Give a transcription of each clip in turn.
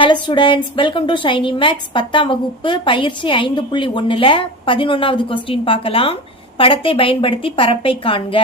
Hello students, welcome to Shiny Max 10ஆம் வகுப்பு பயிற்சி 5.1ல 11வது கொஸ்டின் பார்க்கலாம். படத்தை பயன்படுத்தி பரப்பை காண்க.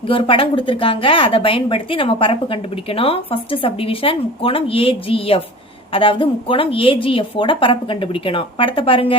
இங்க ஒரு படம் கொடுத்திருக்காங்க, அதை பயன்படுத்தி நம்ம பரப்பு கண்டுபிடிக்கணும். ஃபர்ஸ்ட் சப்டிவிஷன் முக்கோணம் AGF, அதாவது முக்கோணம் AGF ஓட பரப்பு கண்டுபிடிக்கணும். படத்தை பாருங்க,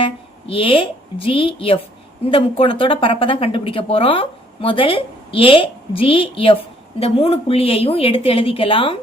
AGF இந்த முக்கோணத்தோட பரப்பை தான் கண்டுபிடிக்க போறோம். முதல் AGF இந்த மூணு புள்ளியையும் எடுத்து எழுதிக்கலாம்.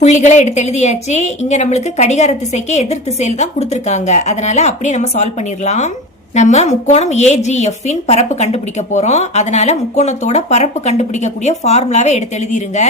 புள்ளிகளை எடுத்து எழுதியாச்சு. இங்க நம்மளுக்கு கடிகார திசைக்கு எதிர் திசையில் தான் கொடுத்திருக்காங்க, அதனால அப்படியே நம்ம சால்வ் பண்ணிடலாம். நம்ம முக்கோணம் AGF இன் பரப்பு கண்டுபிடிக்க போறோம், அதனால முக்கோணத்தோட பரப்பு கண்டுபிடிக்கக்கூடிய ஃபார்முலாவை எடுத்து எழுதிருங்க.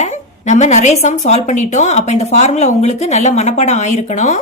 நம்ம நிறைய சம் சால்வ் பண்ணிட்டோம், அப்ப இந்த ஃபார்முலா உங்களுக்கு நல்ல மனப்பாடம் ஆயிருக்கணும்.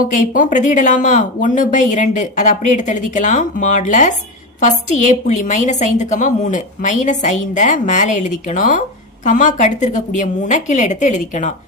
ஓகே, இப்போ பிரதியிடலாமா? 1/2 அதை அப்படியே எடுத்து எழுதிக்கலாம். மாடுலஸ் ஃபர்ஸ்ட் A புள்ளி -5,3 -5 மேல எழுதிக்கணும். கமாக்கு அடுத்து இருக்கக்கூடிய 3 கீழே எடுத்து எழுதிக்கணும்.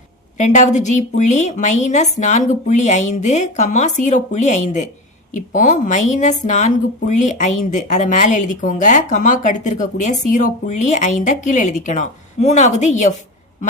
ரெண்டாவது G புள்ளி -4.5 0.5. இப்போ -4.5 அதை மேல எழுதிக்கோங்க. கமாக்கு அடுத்து இருக்கக்கூடிய 0.5 கீழே எழுதிக்கணும். மூணாவது F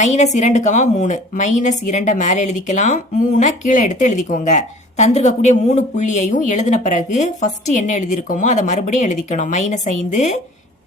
-2,3 -2 மேல எழுதிக்கலாம். 3 கீழே எடுத்து எழுதிக்கோங்க. தந்திருக்கக்கூடிய 3 புள்ளியையும் எழுதின பிறகு ஃபர்ஸ்ட் என்ன எழுதிருக்கோமோ அதை மறுபடியும் எழுதிக்கணும். -5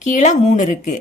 கீழே 3 இருக்கு.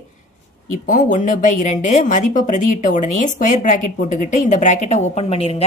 இப்போ 1/2 மதிப்பை பிரதியிட்ட உடனே ஸ்கொயர் பிராக்கெட் போட்டுக்கிட்டு இந்த பிராக்கெட்டை ஓபன் பண்ணிருங்க.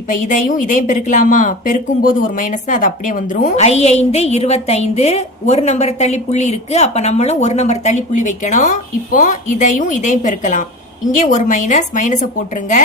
இப்ப இதையும் பெருக்கலாமா? பெருக்கும் போது ஒரு மைனஸ்னா அது அப்படியே வந்துரும். 5 25 ஒரு நம்பர் தள்ளி புள்ளி இருக்கு, அப்ப நம்மளும் ஒரு நம்பர் தள்ளி புள்ளி வைக்கணும். இப்போ இதையும் பெருக்கலாம். இங்கே ஒரு மைனஸ போட்டுருங்க,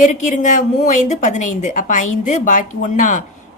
பெருக்கிருங்க. 3 5 15, அப்ப 5 பாக்கி 1.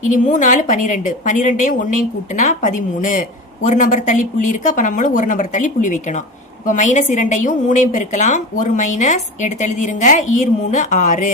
இனி 3 4 12, 12ஐயும் 1ஐயும் கூட்டினா 13. ஒரு நம்பர் தள்ளி புள்ளி இருக்கு, அப்ப நம்மளும் ஒரு நம்பர் தள்ளி புள்ளி வைக்கணும். இப்போ -2ஐயும் 3ஐயும் பெருக்கலாம். ஒரு மைனஸ் எடுத்து எழுதிருங்க. 3 6.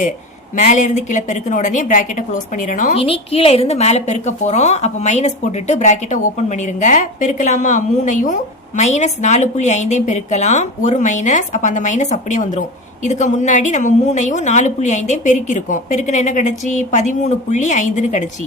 மேல இருந்து கீழே பெருக்கின உடனே பிராக்கெட்டை க்ளோஸ் பண்ணிடணும். இனி கீழே இருந்து மேல பெருக்க போறோம், அப்ப மைனஸ் போட்டுட்டு பிராக்கெட்டை ஓபன் பண்ணிருங்க. பெருக்கலாமா? 3ஐயும் -4.5ஐயும் பெருக்கலாம். ஒரு மைனஸ், அப்ப அந்த மைனஸ் அப்படியே வந்துரும். இதுக்கு முன்னாடி நம்ம 3ஐயும் 4.5ஐயும் பெருக்கி இருக்கோம். பெருக்கின என்ன கிடைச்சி? 13.5ன்னு கிடைச்சி.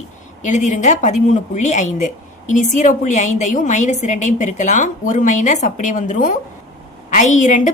எழுதிருங்க 13.5. இனி 0.5ஐயும் -2ஐயும் பெருக்கலாம். ஒரு மைனஸ் அப்படியே வந்துரும். I2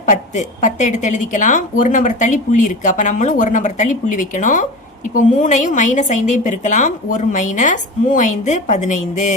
10 எடுத்து எழுதிக்கலாம். ஒரு நம்பர் தள்ளி புள்ளி இருக்கு, அப்ப நம்மளும் ஒரு நம்பர் தள்ளி புள்ளி வைக்கணும். இப்போ 3ஐயும் -5ஐயும் பெருக்கலாம். ஒரு மைனஸ் 3 5 15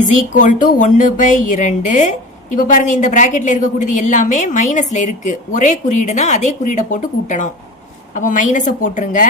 இஸ் ஈக்குவல் டு 1/2. இப்ப பாருங்க, இந்த பிராக்கெட்ல இருக்கக்கூடியது எல்லாமே மைனஸ்ல இருக்கு. ஒரே குறியீடுனா அதே குறியீடை போட்டு கூட்டணும். அப்ப மைனஸ போட்டுருங்க,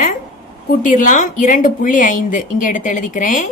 கூட்டிடலாம். 2.5 இங்க எடுத்து எழுதிக்கிறேன்.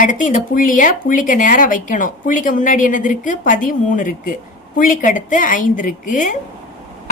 அடுத்து இந்த புள்ளிக்கு நேரா வைக்கணும். புள்ளிக்கு முன்னாடி என்னது இருக்கு? 13 இருக்கு. புள்ளிக்கு அடுத்து 5 இருக்கு.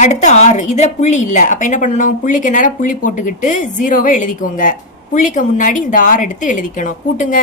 அடுத்து 6. இதுல புள்ளி இல்ல, அப்ப என்ன பண்ணணும்? புள்ளிக்கு நேரா புள்ளி போட்டுக்கிட்டு 0வை எழுதிக்கோங்க. புள்ளிக்கு முன்னாடி இந்த 6 எடுத்து எழுதிக்கணும். கூட்டுங்க.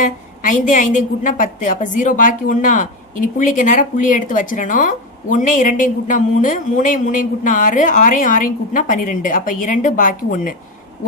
5 5 கூட்டினா 10, அப்ப 0 பாக்கி 1. இனி புள்ளிக்கு நேரா புள்ளி எடுத்து வச்சிடணும். 1 2 கூட்டினா 3, 3 3 கூட்டினா 6, 6 6 கூட்டினா 12, அப்ப 2 பாக்கி 1.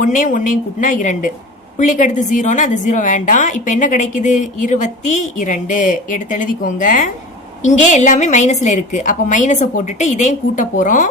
1 1 கூட்டினா 2. புள்ளிக்கு அடுத்து 0னா அது 0 வேண்டாம். இப்ப என்ன கிடைக்குது? 22 எடுத்து எழுதிக்கோங்க. இங்கே எல்லாமே மைனஸ்ல இருக்கு, அப்ப மைனஸ போட்டுட்டு இதையும் கூட்ட போறோம்.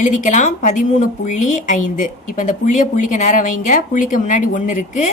எழுதிக்கலாம் 13.5. இப்ப இந்த புள்ளிக்கு நேரா வைங்க. புள்ளிக்கு முன்னாடி 1 இருக்கு,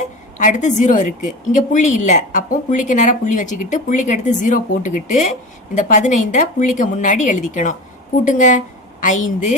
அடுத்து 0 இருக்கு. இங்க புள்ளி இல்ல, அப்போ புள்ளிக்கு நேரா புள்ளி வச்சுக்கிட்டு புள்ளிக்கு அடுத்து 0 போட்டுக்கிட்டு இந்த 15 புள்ளிக்கு முன்னாடி எழுதிக்கணும். கூட்டுங்க. 5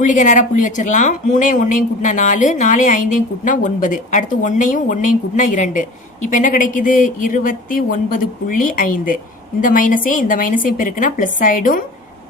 புள்ளிக்கு நேரா புள்ளி வச்சிடலாம். 3 1 கூட்டினா 4, 4 5 கூட்டினா 9. அடுத்து 1 1 கூட்டினா 2. இப்ப என்ன கிடைக்குது? 29.5. இந்த மைனஸையும் பெருக்குனா பிளஸ் ஆயிடும்.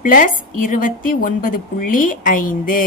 பிளஸ் 29.5.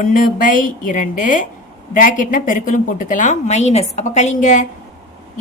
1/2 பிராக்கெட்னா பெருக்கலும் போட்டுக்கலாம். மைனஸ், அப்ப கழிங்க.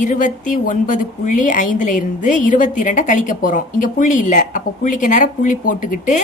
29.5ல இருந்து 22 கழிக்க போறோம். இங்க புள்ளி இல்ல, அப்ப புள்ளிக்கு நேரா புள்ளி போட்டுக்கிட்டு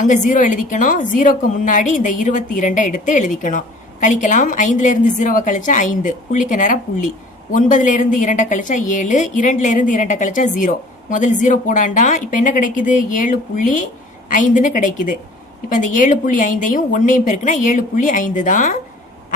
அங்க 0 எழுதிக்கணும். 0க்கு முன்னாடி இந்த 22 எடுத்து எழுதிக்கணும். கழிக்கலாம். 5ல இருந்து 0வை கழிச்சா 5, புள்ளிக்கு நேரா புள்ளி. 9ல இருந்து 2 கழிச்சா 7, 2ல இருந்து 2 கழிச்சா 0. முதல் 0 போடாண்டா. இப்ப என்ன கிடைக்குது? 7.5ன்னு கிடைக்குது. இப்ப இந்த 7.5ஐயும் 1ஐயும் பெருக்குனா 7.5 தான்.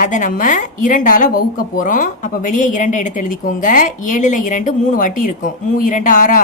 அதை நம்ம 2ஆல வகுக்க போறோம். அப்ப வெளியே 2 எடுத்து எழுதிக்கோங்க. 7ல 2 3 வாட்டி இருக்கும். 3 2 6.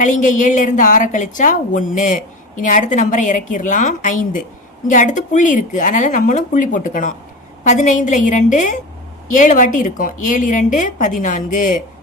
கழிங்க. 7ல இருந்து 6 கழிச்சா 1. இனி அடுத்த நம்பரை இறக்கிடலாம். 5. இங்க அடுத்து புள்ளி இருக்கு, அதனால நம்மளும் புள்ளி போட்டுக்கணும். 15ல 2 7 வாட்டி இருக்கும். 7 2 14.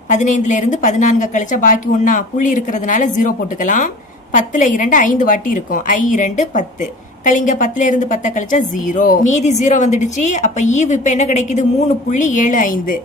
15ல இருந்து 14 கழிச்சா பாக்கி 1. புள்ளி இருக்கிறதுனால 0 போட்டுக்கலாம். 10ல 2 5 வாட்டி இருக்கும். I2 10. கழிங்க 10ல இருந்து 10 கழிச்சா 0. மீதி 0 வந்துடுச்சு. அப்ப ஈவு இப்ப என்ன கிடைக்குது 3.75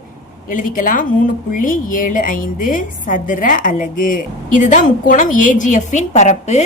எழுதிக்கலாம். 3.75 சதுர அலகு. இதுதான் முக்கோணம் AGF இன் பரப்பு.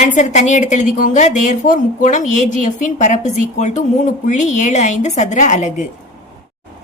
ஆன்சர் தனியா எடுத்து எழுதிக்கோங்க. therefore முக்கோணம் AGF இன் பரப்பு is equal to 3.75 சதுர அலகு.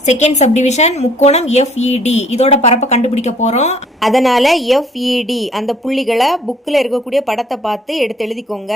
செகண்ட் சப்டிவிஷன் முக்கோணம் FED இதோட பரப்பை கண்டுபிடிக்க போறோம். அதனால FED அந்த புள்ளிகளை புக்ல இருக்கக்கூடிய படத்தை பார்த்து எடுத்து எழுதிக்கோங்க.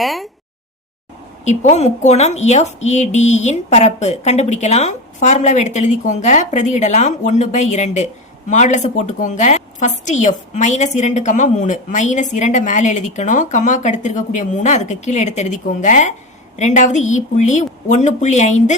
இப்போ முக்கோணம் FED இன் பரப்பு கண்டுபிடிக்கலாம். ஃபார்முலாவை எடுத்து எழுதிக்கோங்க. பிரதியிடலாம். 1/2 மாடுலஸை போட்டுக்கோங்க. ஃபர்ஸ்ட் F -2,3 -2 மேல எழுதிக்கணும். கமாக்கு அடுத்து இருக்கக்கூடிய 3 அதுக்கு கீழே எடுத்து எழுதிக்கோங்க. ரெண்டாவது E புள்ளி 1.5,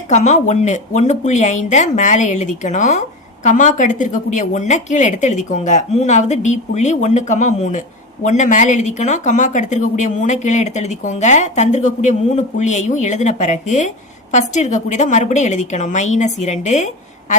1 1.5 மேல எழுதிக்கணும். கமாக்கு அடுத்து இருக்கக்கூடிய 1 கீழே எடுத்து எழுதிக்கோங்க. மூணாவது D புள்ளி 1,3 1 மேல எழுதிக்கணும். கமாக்கு அடுத்து இருக்கக்கூடிய 3 கீழே எடுத்து எழுதிக்கோங்க. தந்திருக்கக்கூடிய 3 புள்ளியையும் எழுதின பிறகு ஃபர்ஸ்ட் இருக்கக்கூடியதை மறுபடியும் எழுதிக்கணும். -2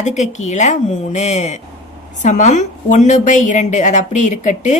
அதுக்கு கீழே 3 சமம் 1/2. அது அப்படியே இருக்கட்டு.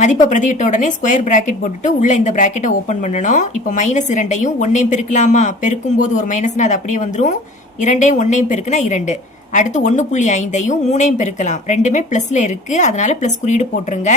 மதிப்பை பிரதியிட்ட உடனே ஸ்கொயர் பிராக்கெட் போட்டுட்டு உள்ள இந்த பிராக்கெட்டை ஓபன் பண்ணணும். இப்போ -2யும் 1ஐயும் பெருக்கலாமா? பெருக்கும் போது ஒரு மைனஸ்னா அது அப்படியே வந்துரும். 2ஐயும் 1ஐயும் பெருக்குனா 2. அடுத்து 1.5ஐயும் 3ஐயும் பெருக்கலாம். ரெண்டுமே பிளஸ்ல இருக்கு. அதனால பிளஸ் குறியீடு போட்டுருங்க.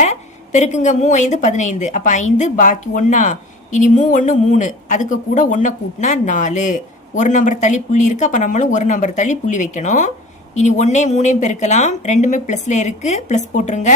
பெருக்குங்க. 3 5 15. அப்ப 5 பாக்கி 1. இனி 1 3 அதுக்கு கூட 1 கூட்டினா 4. ஒரு நம்பர் தள்ளி புள்ளி இருக்கு. அப்ப நம்மளும் ஒரு நம்பர் தள்ளி புள்ளி வைக்கணும். இனி 1ஐயும் 3ஐயும் பெருக்கலாம். ரெண்டுமே பிளஸ்ல இருக்கு. பிளஸ் போட்டுருங்க.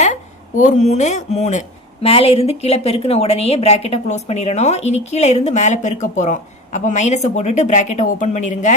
3 3 மேல இருந்து கீழே பெருக்கின உடனே பிராக்கெட்டை க்ளோஸ் பண்ணிடணும். இனி கீழே இருந்து மேல பெருக்க போறோம். அப்ப மைனஸை போட்டுட்டு பிராக்கெட்டை ஓபன் பண்ணிருங்க.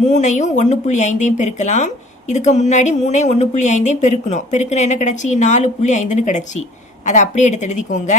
3ஐயும் 1.5ஐயும் பெருக்கலாம். இதுக்கு முன்னாடி 3ஐயும் 1.5ஐயும் பெருக்கணும். பெருக்கின என்ன கிடைச்சி? 4.5ன்னு கிடைச்சி. அதை அப்படியே எடுத்து எழுதிக்கோங்க.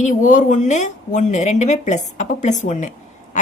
இனி 1 1 ரெண்டுமே பிளஸ். அப்ப +1.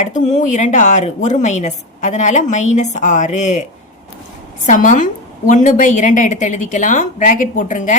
அடுத்து 3 2 6 ஒரு மைனஸ். அதனால -6 சமம் 1/2 எடுத்து எழுதிக்கலாம். பிராக்கெட் போட்டுருங்க.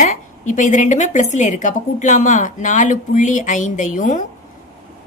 இப்ப இது ரெண்டுமே பிளஸ்ல இருக்கு. அப்ப கூட்டலாமா? 4.5ஐயும்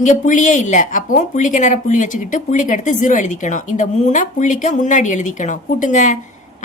இங்க புள்ளியே இல்ல. அப்போ புள்ளிக்கு நேரம் புள்ளி வச்சுக்கிட்டு புள்ளிக்கு அடுத்து 0 எழுதிக்கணும். இந்த 3 புள்ளிக்கு முன்னாடி எழுதிக்கணும். கூட்டுங்க.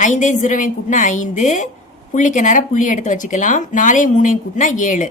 5ஐயும் 0ஐயும் கூட்டினா 5. புள்ளிக்கு நேரம் புள்ளி எடுத்து வச்சுக்கலாம். 4ஐயும் 3ஐயும் கூட்டினா 7.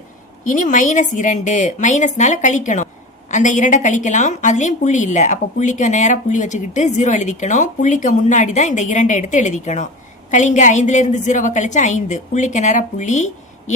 இனி -2 மைனஸ்னால கழிக்கணும். அந்த 2 கழிக்கலாம். அதுலயும் புள்ளி இல்ல. அப்ப புள்ளிக்கு நேரா புள்ளி வச்சுக்கிட்டு 0 எழுதிக்கணும். புள்ளிக்கு முன்னாடி தான் இந்த 2 எடுத்து எழுதிக்கணும். கழிங்க. 5ல இருந்து 0 கழிச்சா 5. புள்ளிக்கு நேரா புள்ளி.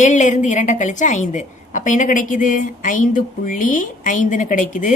7ல இருந்து 2 கழிச்சா 5. அப்ப என்ன கிடைக்குது? 5.5ன்னு கிடைக்குது.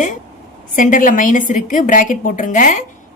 சென்டர்ல மைனஸ் இருக்கு. பிராக்கெட் போட்டுருங்க.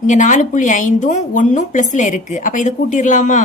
இங்க 4.5ம் 1ம் பிளஸ்ல இருக்கு. அப்ப இதை கூட்டிடலாமா?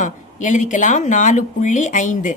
எழுதிக்கலாம். 4.5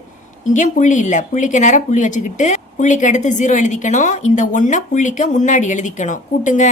இங்கேயும் புள்ளி இல்ல. புள்ளிக்கு நேரா புள்ளி வச்சுக்கிட்டு புள்ளிக்கு அடுத்து 0 எழுதிக்கணும். இந்த 1 புள்ளிக்கு முன்னாடி எழுதிக்கணும். கூட்டுங்க.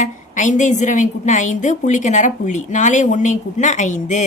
5ஐயும் 0ஐயும் கூட்டினா 5. புள்ளிக்கு நேரா புள்ளி. 4ஐயும் 1ஐயும் கூட்டினா 5.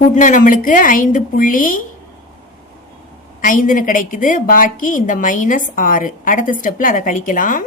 கூட்டினா நம்மளுக்கு 5.5ன்னு கிடைக்குது. பாக்கி இந்த -6. அடுத்த ஸ்டெப்ல அதை கழிக்கலாம்.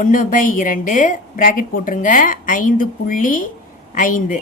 1/2 பிராக்கெட் போட்டுருங்க. 5.5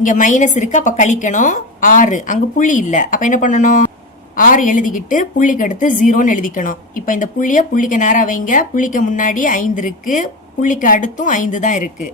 இங்க மைனஸ் இருக்கு. அப்ப கழிக்கணும். 6 அங்க புள்ளி இல்ல. அப்ப என்ன பண்ணணும்? 6 எழுதிக்கிட்டு புள்ளிக்கு அடுத்து 0ன்னு எழுதிக்கணும். இப்ப இந்த புள்ளிய புள்ளிக்கு நேரா வைங்க. புள்ளிக்கு முன்னாடி 5 இருக்கு. புள்ளிக்கு அடுத்தும் 5 தான் இருக்கு.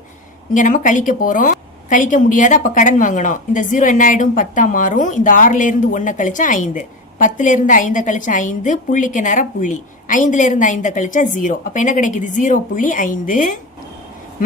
இங்க நம்ம கழிக்க போறோம். கழிக்க முடியாது. அப்ப கடன் வாங்கணும். இந்த 0 என்ன ஆயிடும்? 10 மாறும். இந்த 6ல இருந்து 1 கழிச்சா 5. 10ல இருந்து 5 கழிச்சா 5. புள்ளிக்கு நேரா புள்ளி. 5ல இருந்து 5 கழிச்சா 0. அப்ப என்ன கிடைக்குது? 0.5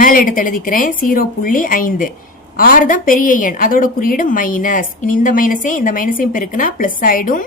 மேல எடுத்து எழுதிக்கிறேன். 0.5. 6 தான் பெரிய எண். அதோட குறியீடு மைனஸ். இனி இந்த மைனஸையும் பெருக்குனா பிளஸ் ஆயிடும்.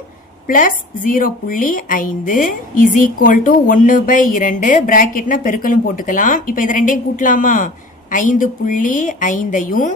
பிளஸ் 0.5 இஸ் ஈக்குவல் டு 1/2 பிராக்கெட்னா பெருக்கலும் போட்டுக்கலாம். இப்ப இது ரெண்டையும் கூட்டலாமா? 5.5ஐயும்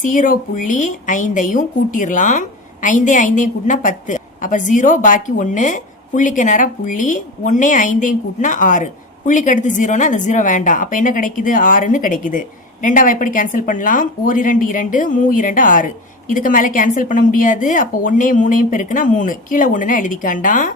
0.5ஐயும் கூட்டிடலாம். 5ஐயும் கூட்டினா 10. அப்ப 0 பாக்கி 1. புள்ளிக்கு நேரா புள்ளி. 1ஐயும் 5ஐயும் கூட்டினா 6. புள்ளிக்கு அடுத்து 0னா அந்த 0 வேண்டாம். அப்ப என்ன கிடைக்குது? 6ன்னு கிடைக்குது. ரெண்டாவது எப்படி கேன்சல் பண்ணலாம்? 1 2 2 3 2 6. இதுக்கு மேல கேன்சல் பண்ண முடியாது. அப்போ 1ஐயும் 3ஐயும் பெருக்குனா 3. கீழே 1னா எழுதிக்காண்டாம்.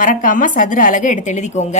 மறக்காம சதுர அலகை எடுத்து எழுதிக்கோங்க.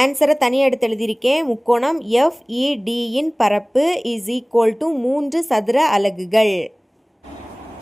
ஆன்சரை தனியா எடுத்து எழுதியிருக்கேன். முக்கோணம் FED இன் பரப்பு இஸ் ஈக்குவல் டு 3 சதுர அலகுகள்.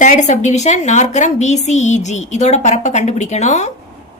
தேர்ட் சப்டிவிஷன் நாற்கரம் BCEG இதோட பரப்பை கண்டுபிடிக்கணும்.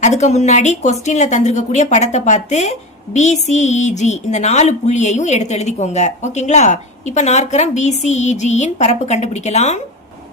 அதுக்கு முன்னாடி கொஸ்டின்ல தந்திருக்கக்கூடிய படத்தை பார்த்து BCEG இந்த 4 புள்ளியையும் எடுத்து எழுதிக்கோங்க. ஓகேங்களா? இப்ப நாற்கரம் BCEG இன் பரப்பு கண்டுபிடிக்கலாம்.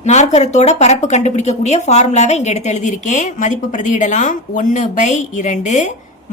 நாற்கரத்தோட பரப்பு கண்டுபிடிக்கக்கூடிய ஃபார்முலாவை இங்க எடுத்து எழுதியிருக்கேன். மதிப்பு பிரதியிடலாம். 1/2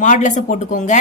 மாடுலஸை போட்டுக்கோங்க.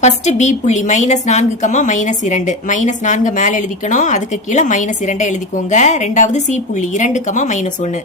ஃபர்ஸ்ட் பி புள்ளி -4, -2 -4 மேல எழுதிக்கணும். அதுக்கு கீழே -2 எழுதிக்கோங்க. ரெண்டாவது சி புள்ளி 2, -1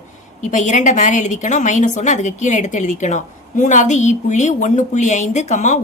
இப்ப 2 மேல எழுதிக்கணும். -1 அதுக்கு கீழே எடுத்து எழுதிக்கணும். மூணாவது இ புள்ளி 1.5,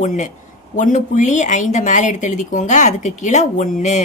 1 1.5 மேல எடுத்து எழுதிக்கோங்க. அதுக்கு கீழே 1.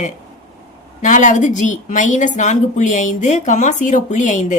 நாலாவது ஜி -4.5, 0.5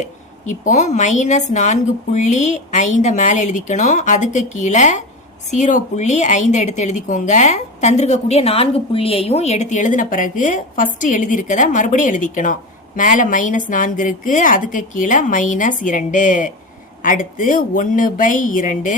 இப்போ -4.5 மேல எழுதிக்கணும். அதுக்கு கீழே 0.5 எடுத்து எழுதிக்கோங்க. தந்திருக்கக்கூடிய 4 புள்ளியையும் எடுத்து எழுதின பிறகு ஃபர்ஸ்ட் எழுதி இருக்கத மறுபடியும் எழுதிக்கணும். மேல -4 இருக்கு, அதுக்கு கீழே -2. அடுத்து 1/2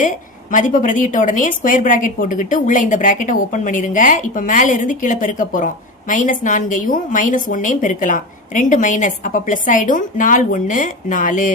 மதிப்பை பிரதியிட்ட உடனே ஸ்கொயர் பிராக்கெட் போட்டுக்கிட்டு உள்ள இந்த பிராக்கெட்டை ஓபன் பண்ணிருங்க. இப்ப மேல இருந்து கீழே பெருக்க போறோம். -4ஐயும் -1ஐயும் பெருக்கலாம். 2 மைனஸ் அப்ப பிளஸ் ஆயிடும். 4 1 4.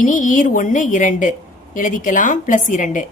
இனி ஈர் 1 2 எழுதிக்கலாம். பிளஸ் 2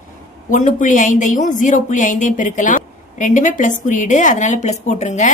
1.5ஐயும் 0.5ஐயும் பெருக்கலாம். ரெண்டுமே பிளஸ் குறியீடு, அதனால பிளஸ் போட்டுருங்க.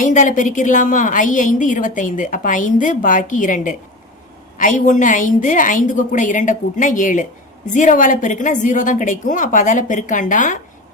5ஆல பெருக்கிடலாமா? I 5 25 அப்ப 5 பாக்கி 2. I1 5, 5க்கு கூட 2 கூட்டினா 7. 0வால பெருக்குனா 0 தான் கிடைக்கும். அப்ப அதால பெருக்காண்டாம்.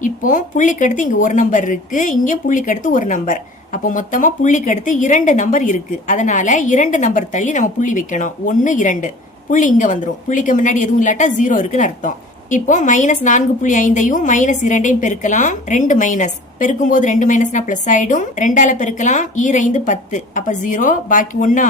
இப்போ புள்ளிக்கு அடுத்து இங்க ஒரு நம்பர் இருக்கு, இங்க புள்ளிக்கு அடுத்து ஒரு நம்பர். அப்போ மொத்தமா புள்ளிக்கு அடுத்து 2 நம்பர் இருக்கு. அதனால 2 நம்பர் தள்ளி நம்ம புள்ளி வைக்கணும். 1 2 புள்ளி இங்க வந்துரும். புள்ளிக்கு முன்னாடி எதுவும் இல்லாட்டா 0 இருக்குன்னு அர்த்தம். இப்போ -4.5ஐயும் -2ஐயும் பெருக்கலாம். 2 மைனஸ் பெருக்கும் போது 2 மைனஸ்னா பிளஸ் ஆயிடும். 2ஆல பெருக்கலாம். ஈர் 5 10 அப்ப 0 பாக்கி 1.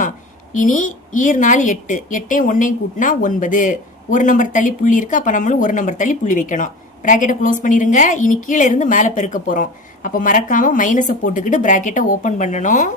இனி ஈர் 4 8, 8ஐயும் 1ஐயும் கூட்டினா 9. ஒரு நம்பர் தள்ளி புள்ளி இருக்கு, அப்ப நம்மளும் ஒரு நம்பர் தள்ளி புள்ளி வைக்கணும். பிராக்கெட்டை க்ளோஸ் பண்ணிருங்க. இனி கீழே இருந்து மேல பெருக்க போறோம். அப்ப மறக்காம மைனஸை போட்டுக்கிட்டு பிராக்கெட்டை ஓபன் பண்ணணும்.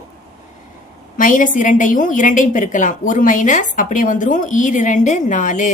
-2ஐயும் 2ஐயும் பெருக்கலாம். ஒரு மைனஸ் அப்படியே வந்துரும். ஈர் 2 4.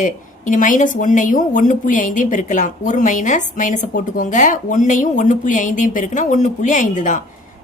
இனி -1ஐயும் 1.5ஐயும் பெருக்கலாம். ஒரு மைனஸை போட்டுக்கோங்க. 1ஐயும் 1.5ஐயும் பெருக்குனா 1.5 தான்.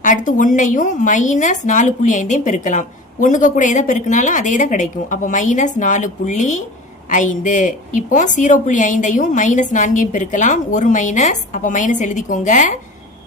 அடுத்து 1ஐயும் -4.5ஐயும் பெருக்கலாம். 1க்கு கூட எதை பெருக்கினாலும் அதே தான் கிடைக்கும். அப்போ -4.5. இப்போ 0.5ஐயும் -4ஐயும் பெருக்கலாம். ஒரு மைனஸ் அப்ப மைனஸ் எழுதிக்கோங்க.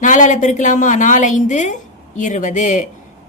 4ஆல பெருக்கலாமா? 4 5 20.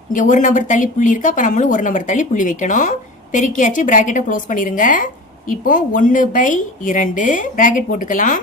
இங்க ஒரு நம்பர் தள்ளி புள்ளி இருக்கு, அப்ப நம்மளும் ஒரு நம்பர் தள்ளி புள்ளி வைக்கணும். பெருக்கியாச்சு. பிராக்கெட்டை க்ளோஸ் பண்ணிருங்க. இப்போ 1/2 பிராக்கெட் போட்டுக்கலாம்.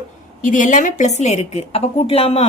இது எல்லாமே பிளஸ்ல இருக்கு, அப்ப கூட்டலாமா?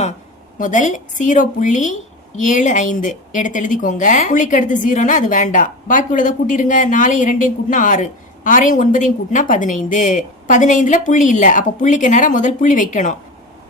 முதல் 0.75 எடுத்து எழுதிக்கோங்க. புள்ளிக்கு அடுத்து 0னா அது வேண்டாம். பாக்கி உள்ளதை கூட்டிருங்க. 4 2ஐயும் கூட்டினா 6, 6ஐயும் 9ஐயும் கூட்டினா 15. 15ல புள்ளி இல்ல, அப்ப புள்ளிக்கு நேரம் முதல் புள்ளி வைக்கணும்.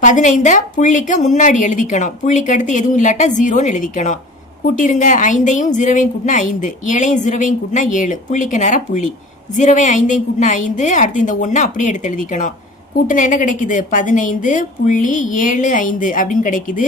15 புள்ளிக்கு முன்னாடி எழுதிக்கணும். புள்ளிக்கு அடுத்து எதுவும் இல்லாட்டா 0ன்னு எழுதிக்கணும். கூட்டிருங்க. 5ஐயும் 0ஐயும் கூட்டினா 5, 7ஐயும் 0ஐயும் கூட்டினா 7. புள்ளிக்கு நேரம் புள்ளி. 0ஐயும் 5ஐயும் கூட்டினா 5. அடுத்து இந்த 1 அப்படியே எடுத்து எழுதிக்கணும். கூட்டினா என்ன கிடைக்குது? 15.75 அப்படின்னு கிடைக்குது.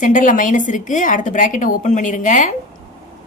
சென்டர்ல மைனஸ் இருக்கு. அடுத்த பிராக்கெட்டை ஓபன் பண்ணிருங்க.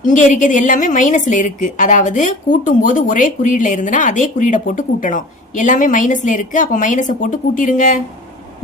இங்க இருக்கிறது எல்லாமே மைனஸ்ல இருக்கு. அதாவது கூட்டும் போது ஒரே குறியீடுல இருந்துனா அதே குறியீடை போட்டு கூட்டணும். எல்லாமே மைனஸ்ல இருக்கு, அப்ப மைனஸை போட்டு கூட்டிருங்க.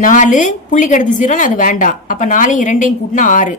4 புள்ளிக்கு அடுத்து 0ன்னு அது வேண்டாம். அப்ப 4ஐயும் 2ஐயும் கூட்டினா 6,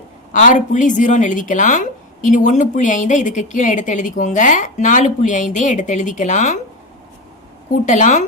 6.0ன்னு எழுதிக்கலாம். இனி 1.5 இதுக்கு கீழே எடுத்து எழுதிக்கோங்க. 4.5ஐயும் எடுத்து எழுதிக்கலாம். கூட்டலாம்.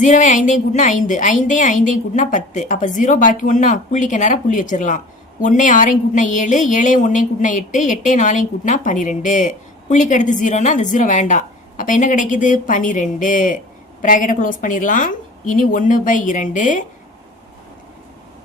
0ஐயும் 5ஐயும் கூட்டினா 5, 5ஐயும் 5ஐயும் கூட்டினா 10. அப்ப 0 பாக்கி 1. புள்ளிக்கு நேரம் புள்ளி வச்சிடலாம். 1ஐயும் 6ஐயும் கூட்டினா 7, 7ஐயும் 1ஐயும் கூட்டினா 8, 8ஐயும் 4ஐயும் கூட்டினா 12. புள்ளிக்கு அடுத்து 0னா அந்த 0 வேண்டாம். அப்ப என்ன கிடைக்குது? 12. பிராக்கெட்டை க்ளோஸ் பண்ணிடலாம். இனி 1/2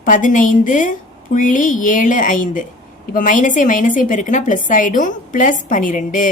15.75. இப்ப மைனஸே பெருக்குனா பிளஸ் ஆயிடும். பிளஸ் 12.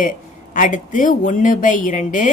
அடுத்து 1/2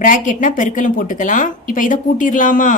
பிராக்கெட்னா பெருக்கலும் போட்டுக்கலாம். இப்ப இதை கூட்டிடலாமா?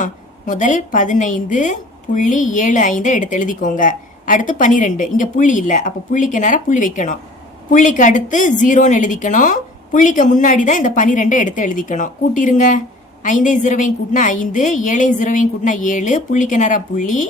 முதல் 15.75 எடுத்து எழுதிக்கோங்க. அடுத்து 12. இங்க புள்ளி இல்ல, அப்ப புள்ளிக்கு நேரம் புள்ளி வைக்கணும். புள்ளிக்கு அடுத்து 0ன்னு எழுதிக்கணும். புள்ளிக்கு முன்னாடி தான் இந்த 12 எடுத்து எழுதிக்கணும். கூட்டிருங்க. 5ஐயும் 0ஐயும் கூட்டினா 5, 7ஐயும் 0ஐயும் கூட்டினா 7. புள்ளிக்கு நேரம் புள்ளி.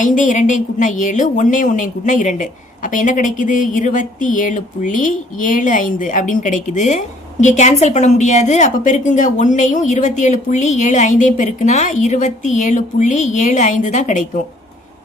5ஐயும் 2ஐயும் கூட்டினா 7, 1ஐயும் 1ஐயும் கூட்டினா 2. அப்ப என்ன கிடைக்குது? 27.75 அப்படின்னு கிடைக்குது. இங்க கேன்சல் பண்ண முடியாது. அப்ப பெருக்குங்க. 1ஐயும் 27.75ஐயும் பெருக்குனா 27.75 தான் கிடைக்கும்.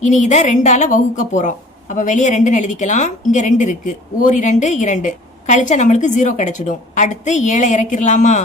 இனி இதை 2ஆல வகுக்க போறோம். அப்ப வெளியே 2ன்னு எழுதிக்கலாம். இங்க 2 இருக்கு. ஓர் 2 2 கழிச்சா நம்மளுக்கு 0 கிடைச்சிடும். அடுத்து 7 இறக்கிடலாமா?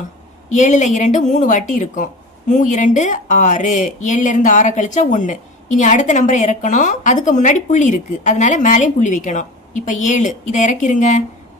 7ல 2 3 வாட்டி இருக்கும். 3 2 6. 7ல இருந்து 6 கழிச்சா 1. இனி அடுத்த நம்பரை இறக்கணும். அதுக்கு முன்னாடி புள்ளி இருக்கு, அதனால மேலேயும் புள்ளி வைக்கணும். இப்ப 7 இதை இறக்கிருங்க.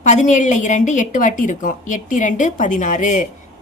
17ல 2 8 வாட்டி இருக்கும். 8 2 16.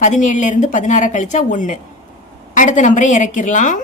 17ல இருந்து 16 கழிச்சா 1. அடுத்த நம்பரை இறக்கிடலாம்.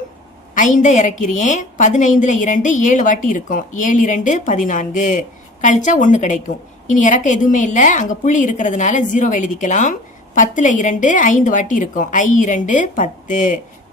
5 இறக்கிறேன். 15ல 2 7 வாட்டி இருக்கும். 7 2 14 கழிச்சா 1 கிடைக்கும். இனி இறக்க எதுவுமே இல்ல, அங்க புள்ளி இருக்கிறதுனால 0 எழுதிக்கலாம். 10ல 2 5 வாட்டி இருக்கும். 2 10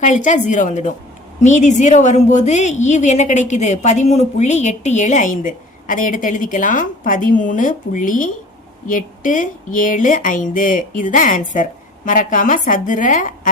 கழிச்சா 0 வந்துடும். மீதி 0 வரும்போது ஈவு என்ன கிடைக்குது? 13.875. அதை எடுத்து எழுதிக்கலாம். 13.875 இதுதான் ஆன்சர். மறக்காம சதுர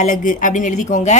அலகு அப்படின்னு எழுதிக்கோங்க.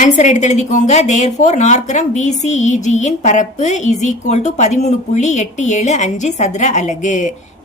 ஆன்சர் எடுத்து எழுதிக்கோங்க. therefore நாற்கரம் BCEG இன் பரப்பு is equal to 13.875 சதுர அலகு.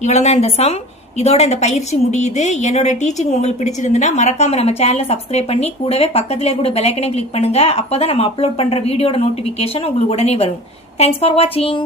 இவ்வளவுதான் இந்த சம். இதோட இந்த பயிற்சி முடியுது. என்னோட டீச்சிங் உங்களுக்கு பிடிச்சிருந்துன்னா மறக்காம நம்ம சேனலை சப்ஸ்கிரைப் பண்ணி கூடவே பக்கத்திலே கூட பெல் ஐக்கனை கிளிக் பண்ணுங்க. அப்பதான் நம்ம அப்லோட் பண்ற வீடியோட நோட்டிபிகேஷன் உங்களுக்கு உடனே வரும். தேங்க்ஸ் ஃபார் வாட்சிங்.